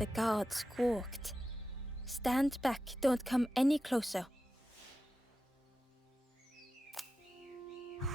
The guard squawked. Stand back, don't come any closer.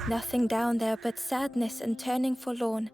Nothing down there but sadness and turning forlorn.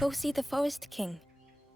Go see the Forest King.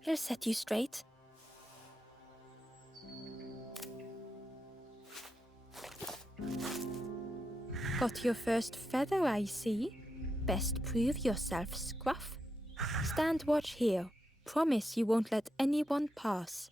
He'll set you straight. Got your first feather, I see. Best prove yourself, Scruff. Stand watch here. Promise you won't let anyone pass.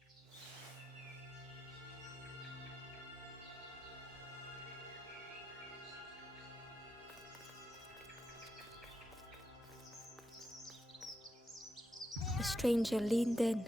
The stranger leaned in.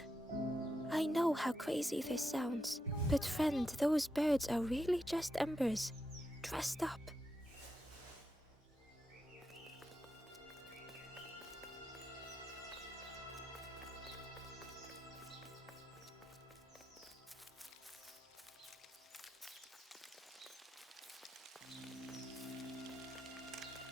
I know how crazy this sounds, but friend, those birds are really just embers, dressed up.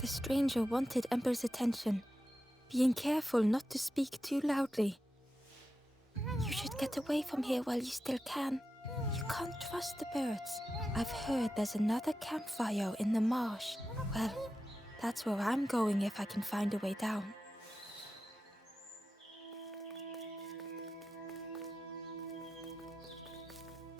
The stranger wanted Ember's attention, being careful not to speak too loudly. You should get away from here while you still can. You can't trust the birds. I've heard there's another campfire in the marsh. Well, that's where I'm going if I can find a way down.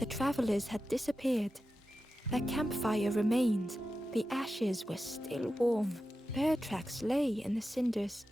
The travelers had disappeared. Their campfire remained. The ashes were still warm. Bird tracks lay in the cinders.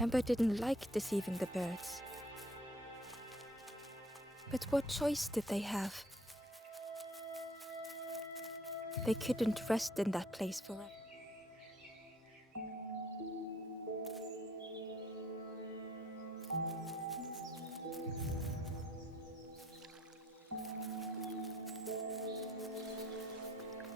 Ember didn't like deceiving the birds. But what choice did they have? They couldn't rest in that place forever.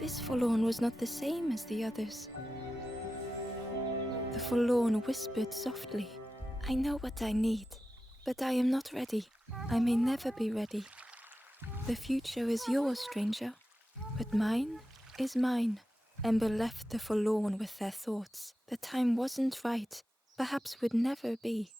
This forlorn was not the same as the others. The forlorn whispered softly, I know what I need, but I am not ready. I may never be ready. The future is yours, stranger, but mine is mine. Ember left the forlorn with their thoughts. The time wasn't right, perhaps would never be.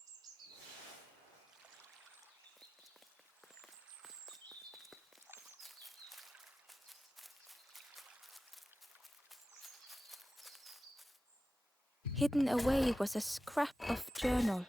Hidden away was a scrap of journal.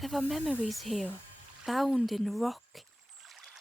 There are memories here, bound in rock.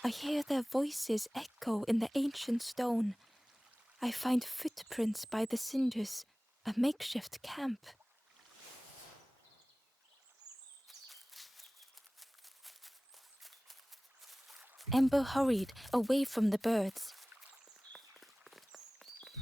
I hear their voices echo in the ancient stone. I find footprints by the cinders, a makeshift camp. Ember hurried away from the birds.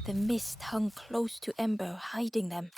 The mist hung close to Ember, hiding them.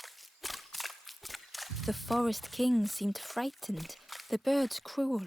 The Forest King seemed frightened, the birds cruel.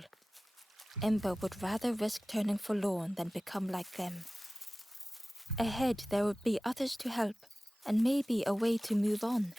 Ember would rather risk turning forlorn than become like them. Ahead there would be others to help, and maybe a way to move on.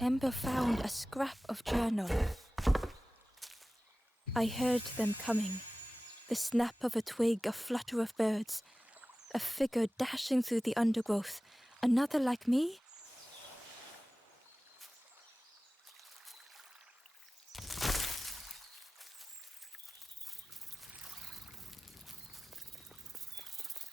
Ember found a scrap of journal. I heard them coming. The snap of a twig, a flutter of birds, a figure dashing through the undergrowth. Another like me?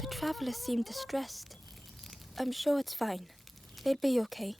The travelers seemed distressed. I'm sure it's fine. They'll be okay.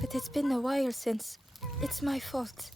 But it's been a while since. It's my fault.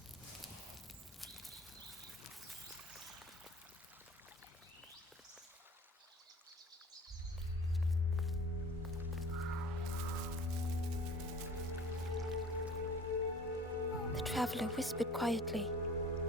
The traveler whispered quietly.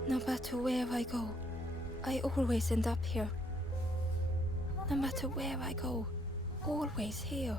No matter where I go, I always end up here. No matter where I go, always here.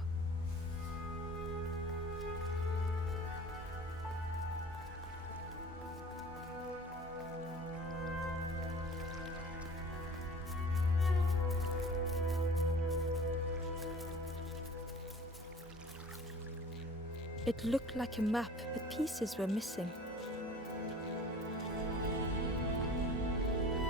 It looked like a map, but pieces were missing.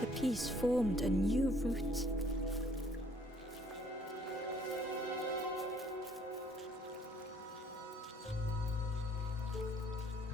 The piece formed a new route.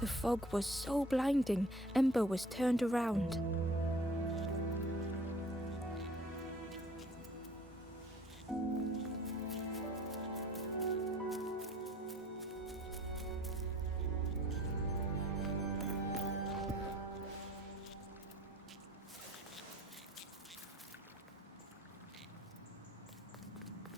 The fog was so blinding, Ember was turned around.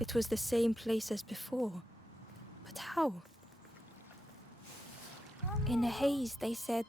It was the same place as before. But how? In a haze, they said,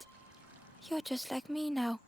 "You're just like me now."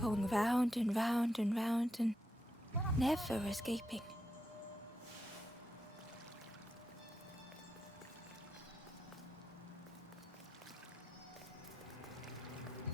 Going round and round and round and never escaping.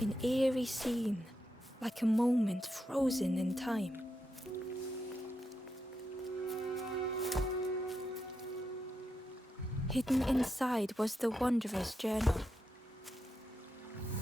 An eerie scene, like a moment frozen in time. Hidden inside was the Wanderer's journal.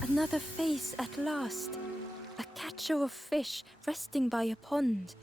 Another face at last. A catcher of fish resting by a pond.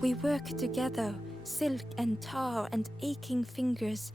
We work together, silk and tar and aching fingers.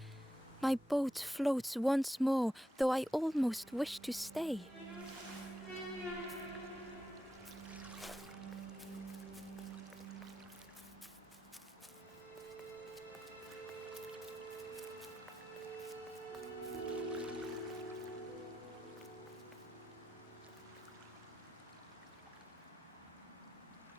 My boat floats once more, though I almost wish to stay.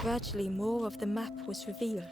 Gradually, more of the map was revealed.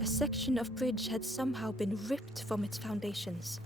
A section of bridge had somehow been ripped from its foundations.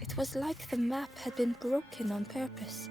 It was like the map had been broken on purpose.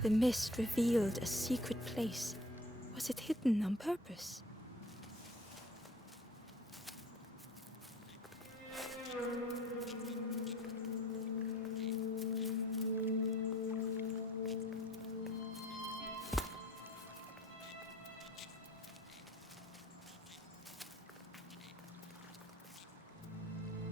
The mist revealed a secret place. Was it hidden on purpose?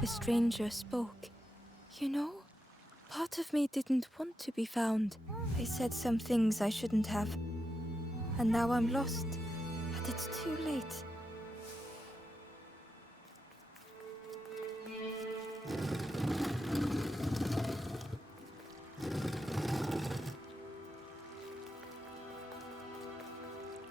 The stranger spoke. You know, part of me didn't want to be found. I said some things I shouldn't have. And now I'm lost. And it's too late.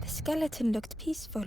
The skeleton looked peaceful.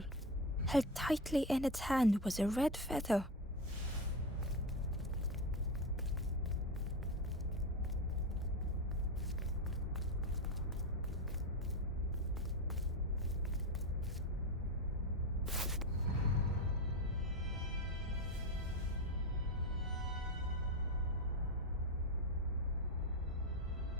Held tightly in its hand was a red feather.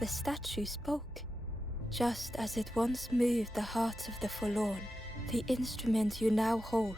The statue spoke. Just as it once moved the hearts of the forlorn, the instrument you now hold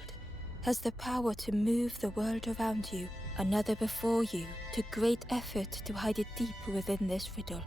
has the power to move the world around you, another before you, to great effort to hide it deep within this riddle.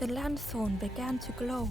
The lanthorn began to glow.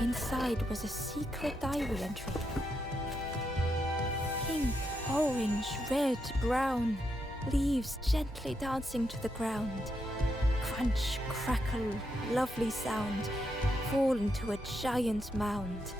Inside was a secret diary entry. Pink, orange, red, brown, leaves gently dancing to the ground. Crunch, crackle, lovely sound, fall into a giant mound.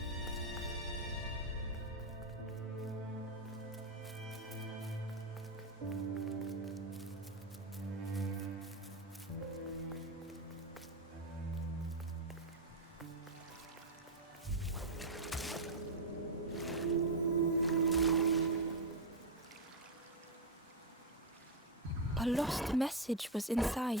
A lost message was inside.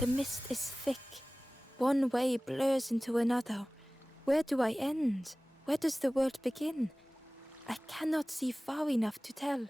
The mist is thick. One way blurs into another. Where do I end? Where does the world begin? I cannot see far enough to tell.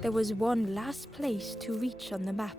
There was one last place to reach on the map.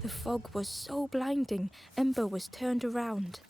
The fog was so blinding, Ember was turned around.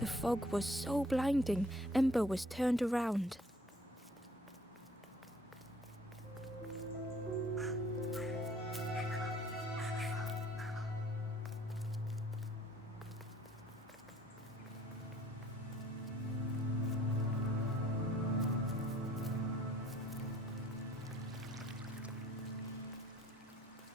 The fog was so blinding, Ember was turned around.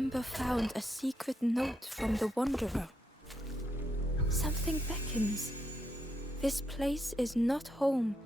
Ember found a secret note from the Wanderer. Something beckons. This place is not home.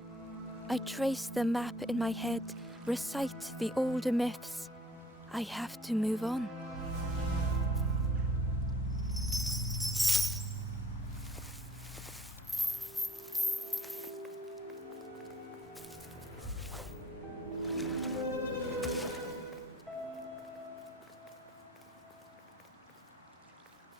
I trace the map in my head, recite the older myths. I have to move on.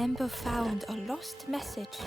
Ember found a lost message.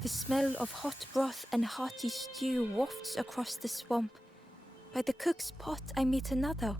The smell of hot broth and hearty stew wafts across the swamp. By the cook's pot I meet another.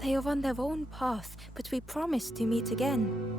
They are on their own path, but we promise to meet again.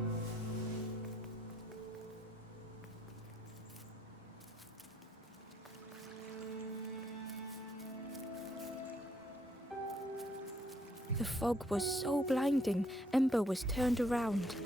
The fog was so blinding, Ember was turned around.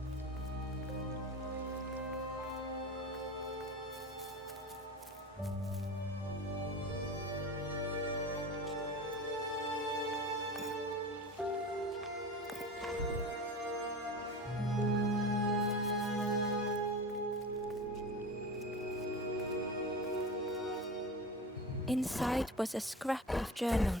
Inside was a scrap of journal.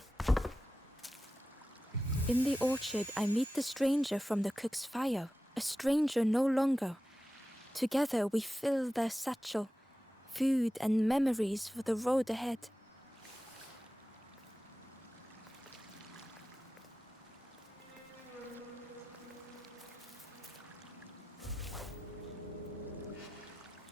In the orchard, I meet the stranger from the cook's fire. A stranger no longer. Together we fill their satchel, food and memories for the road ahead.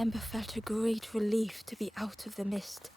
Ember felt a great relief to be out of the mist.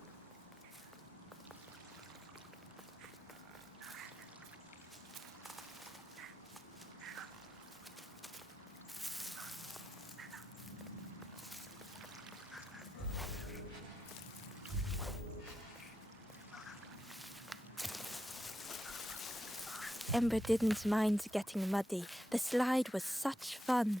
Ember didn't mind getting muddy. The slide was such fun.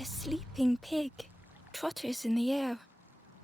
A sleeping pig trotters in the air.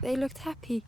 They looked happy.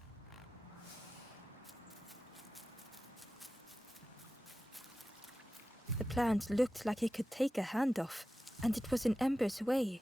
The plant looked like it could take a hand off, and it was in Ember's way.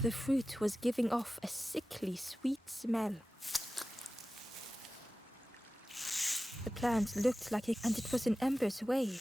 The fruit was giving off a sickly sweet smell. The plant looked like it, and it was in Ember's way.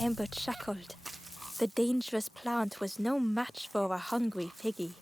Ember chuckled. The dangerous plant was no match for a hungry piggy.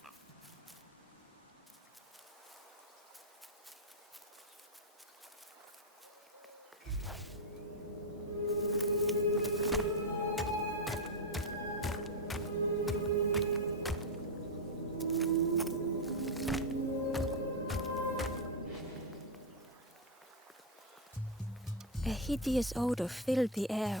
A hideous odor filled the air.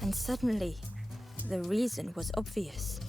And suddenly, the reason was obvious.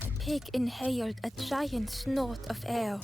The pig inhaled a giant snort of air.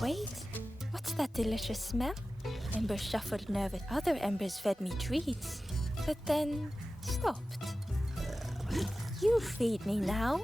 Wait, what's that delicious smell? Ember shuffled nervous. Other embers fed me treats, but then stopped. You feed me now.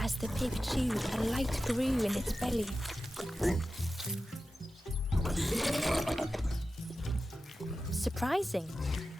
As the pig chewed, a light grew in its belly. Surprising,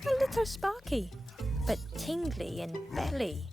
a little sparky, but tingly in belly.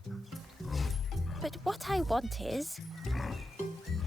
But what I want is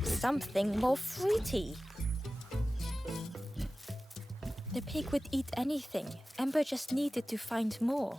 something more fruity. The pig would eat anything. Ember just needed to find more.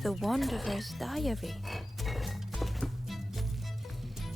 The Wanderer's Diary.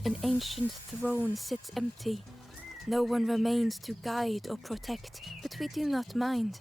An ancient throne sits empty. No one remains to guide or protect, but we do not mind.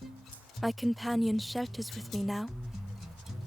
My companion shelters with me now.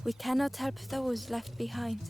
We cannot help those left behind.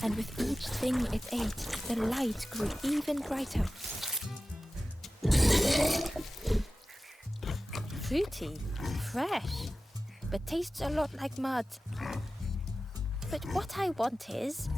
And with each thing it ate, the light grew even brighter. Fruity, fresh, but tastes a lot like mud. But what I want is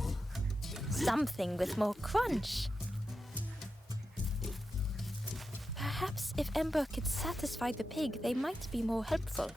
something with more crunch. Perhaps if Ember could satisfy the pig, they might be more helpful.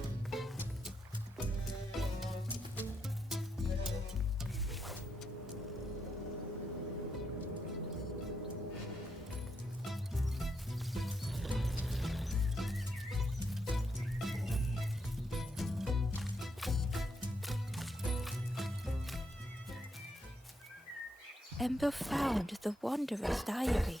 Ember found the Wanderer's diary.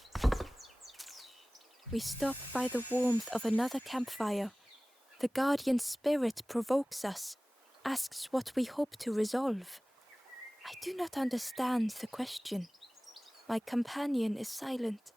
We stop by the warmth of another campfire. The guardian spirit provokes us, asks what we hope to resolve. I do not understand the question. My companion is silent.